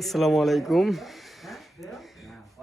আসসালামু আলাইকুম।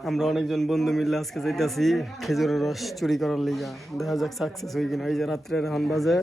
আমরা অনেকজন বন্ধু মিলে আজকে যাইতাছি খেজুরের রস চুরি করার লিগা। দেখা যাক সাকসেস হই কিনা। এই যে রাত্রে এখন বাজে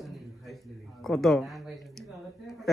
কত,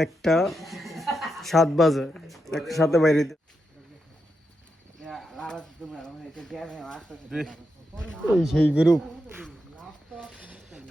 1:07 বাজে। 1:07 বাইরে এই সেই গ্রুপ,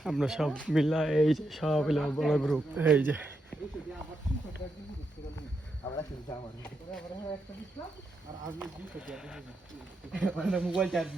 আমরা সব মিলা এই যে সব বড় গ্রুপ। এই যে মোবাইল চার্জ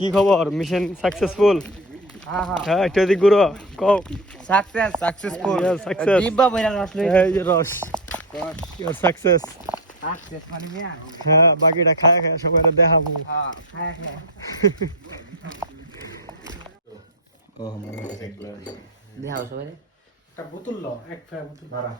কি খবর? Mission successful? হ্যাঁ একটু এদিক ঘুরো, কও। সাকসেসফুল সাকসেস দিবা ভাইরাল আসলে এই যে রস ইউর সাকসেস। সাকসেস মানে মিয়া হ্যাঁ বাকিটা খায় খায় সবাই দেখাবো। হ্যাঁ খায় খায় ও আমার দেখাও সবাই একটা বোতল লো, এক ফ্যা বোতল ভরা।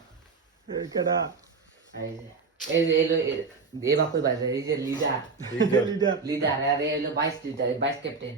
এই কেডা? এই যে এই বাকই বাজে এই যে লিডার লিডার আরে হলো 22 লিডার 22 ক্যাপ্টেন।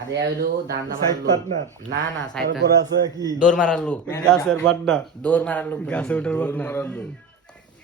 আরে হলো দান্ডা সাইড মারার লোক পার্টনার। না না সাইড তারপর আছে কি দৌড় মারার লোক গাছের বাড্ডা, দৌড় মারার লোক গাছে ওঠার বাড্ডা।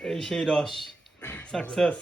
এই সেই রস সাকসেস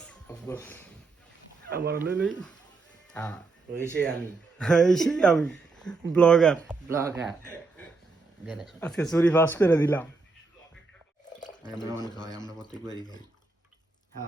আমার লই। হ্যাঁ ওই সেই আমি এই সেই আমি ব্লগার। ব্লগার গেলে আজকে চুরি ফাঁস করে দিলাম। মেহমান খাওয়াই, আমরা প্রত্যেকবারই খাই। হ্যাঁ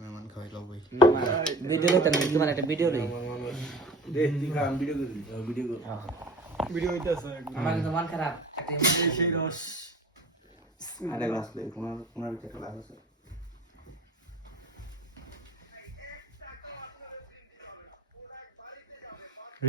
মেহমান খাওয়াই লোক ভাই। ভিডিও করতে না তোমার একটা ভিডিও লই ভিডিও হইতাছে আমার কিন্তু মন খারাপ এই সেই রস। আরে গ্লাস লই, কোনার ভিতরে গ্লাস আছে।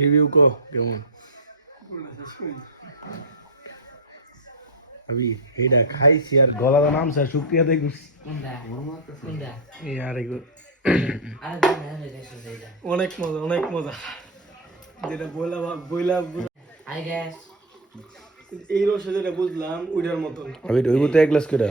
রিভিউ কো কেমন? अभी हेडा खाइছি আর গলাটা নামছে শুকরিয়া দেই গুছি কোনটা কোনটা এই আরে আরে দাঁড়া দাঁড়া অনেক মজা, অনেক মজা। যেটা বইলা আই গ্যাস এই রসে যেটা বুঝলাম ওইটার মতন। अभी ওই বুতে এক গ্লাস করে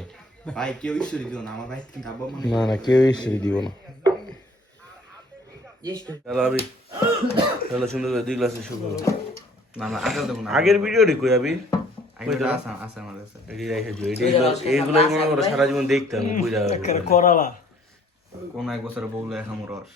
ভাই কেউ ঈশ্বরী দিও না, আমার ভাই কিন্তু আব্বা মানে না না কেউ ইসরি দিব না। ಎಷ್ಟು চলো अभी চলো সুন্দর করে দুই গ্লাসে শুরু করো। না না আগে দেব না। আগের ভিডিওটি কই আবি আগে আছে আছে আমার কাছে। এডি রাখে জো এইগুলো মনে করো সারা জীবন দেখতাম বুঝা একেবারে করালা। কোন এক বছরে বউলে খামু রস।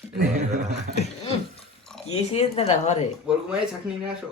কি সিস্টেমটা ঘরে বলবো ভাই চাকনি নিয়ে আসো।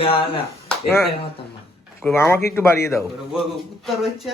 না না এটা হতাম না কই আমাকে একটু বাড়িয়ে দাও। তোর বউ উত্তর হচ্ছে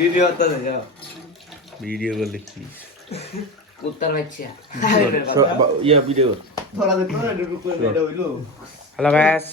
ভিডিও হতা যাও ভিডিও করলে কি উত্তর বাচ্চা ইয়া ভিডিও তোরা দেখো না একটু করে এটা হইলো। হ্যালো গাইস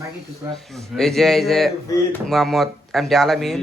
মাগি তো ক্রাশ এই যে মোহাম্মদ এমডি আলামিন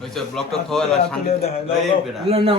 হইছে ব্লকটা থওয়ালা শান্তি এই বেটা না না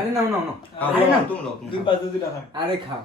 আরে না না না আরে না তুমি লাও দুই পাঁচ দিন রাখা। আরে খা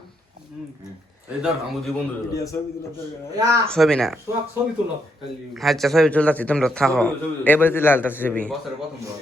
এই ধর আমার জীবন ধরে ভিডিও ছবি তোলার দরকার। ছবি না আচ্ছা ছবি তুলতাছি তোমরা থাকো এবার দিলে আলতাছি ছবি বছরের প্রথম ব্লক।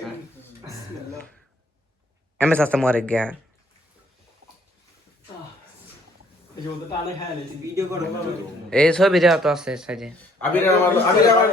এমএস আসতে মরে গিয়া এই যে বলতে টানে খায় নাকি ভিডিও করে এই ছবি দেওয়া তো আছে সাইডে আবির আমার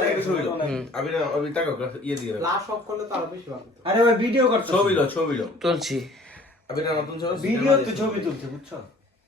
একটা ছবি দাও আবির আবির তাকে ইয়ে দিয়ে লাস্ট অফ করলে তো আরো বেশি ভালো। আরে ভাই ভিডিও করছ ছবি দাও তুলছি আবির আমার তুমি ভিডিও তো ছবি তুলছে বুঝছো?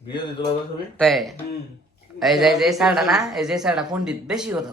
ভিডিও দিয়ে তোলা ছবি তাই এই যে স্যারটা না এই যে স্যারটা পণ্ডিত বেশি কথা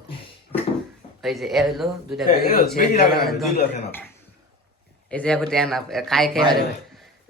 এই যে এ হলো দুইটা ভিডিও করছে এই যে এখন না খাই খাই আরে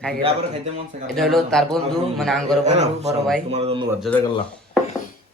খাই তারপরে খাইতে মন চায়। এটা হলো তার বন্ধু মানে আঙ্গর বন্ধু বড় ভাই তোমার ধন্যবাদ জাযাকাল্লাহ।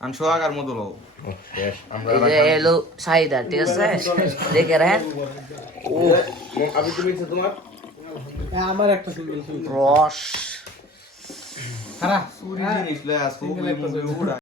আমি সোহাগার মতো লও। আমরা এই যে এ হলো সাইদা ঠিক আছে দেখে রাখেন ও আবির তুমি তোমার আমার একটা সিঙ্গেল ছবি। রস খারাপ চুরি জিনিস লয় আসো ওই মুভি উড়া